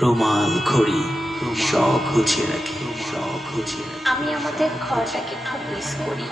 রুমাল, ঘড়ি সব গুছিয়ে রাখি। আমি আমাদের ঘরটাকে খুব মিস করি।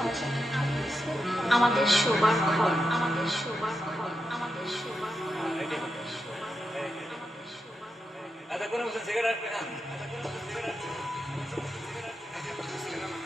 আমাদের শোবার ঘর, আমাদের শোবার ঘর, আমাদের শোবার ঘর, আমাদের শোবার ঘর, আমাদের শোবার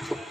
ঘর।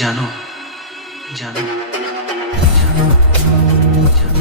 জানো জানো জানো জানো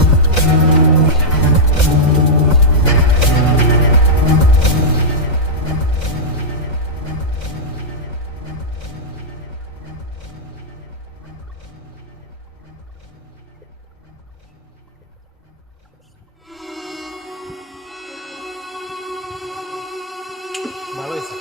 ভালো হয়েছে।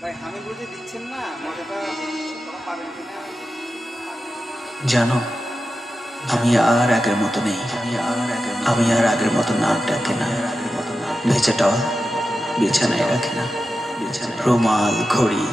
ভাই আমি বুঝে দিচ্ছেন না মজাটা পাবেন কিনা। জানো আমি আর আগের মতো নেই। আমি আর আগের মতো নাক ডাকে না। ভেজা টল বিছানায় রাখে না। রুমাল, ঘড়ি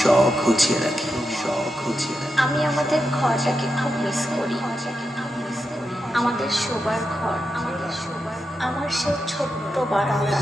সব গুছিয়ে রাখি। আমি আমাদের ঘরটাকে খুব মিস করি। আমাদের শোবার ঘর, আমাদের শোবার, আমার সেই ছোট্ট বারান্দা,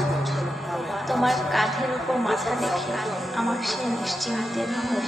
তোমার কাঁধের উপর মাথা রেখে আমার সেই নিশ্চিন্তের ঘর।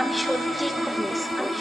আমি সত্যি খুব মিস করি।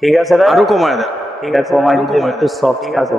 ঠিক আছে রে, আরো কমায় দেন। ঠিক আছে কমাই দিতে একটু সফট থাকো।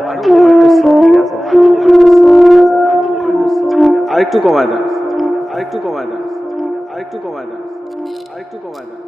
আরেকটু কমায় দেন। আরেকটু কমায় দেন। আরেকটু কমায় দেন। আরেকটু কমায় দেন।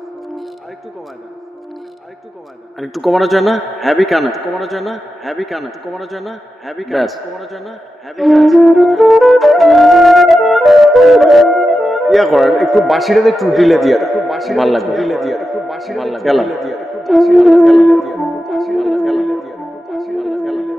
আরেকটু কমায় দেন। আরেকটু কমায় দেন। আরেকটু কমানো যায় না? হ্যাভি কেন? কমানো যায় না? হ্যাভি কেন? কমানো যায় না? হ্যাভি কেন? কমানো যায় না? হ্যাভি কেন? ইয়া করেন একটু বাঁশিটাতে একটু দিলে দিয়া একটু বাঁশি ভাল লাগবে। দিলে দিয়া একটু বাঁশি ভাল লাগবে। গেলাম।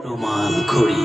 রুমাল, ঘড়ি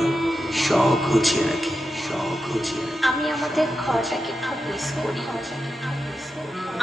সব গুছিয়ে রাখি। আমি আমাদের ঘরটাকে খুব মিস করি।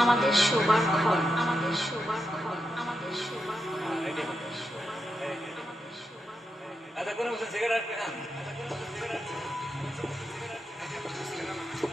আমাদের শোবার ঘর, আমাদের শোবার ঘর, আমাদের শোবার ঘর, আমাদের শোবার ঘর, আমাদের শোবার ঘর।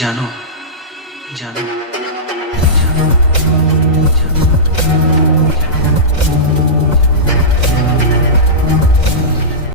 জানো জানো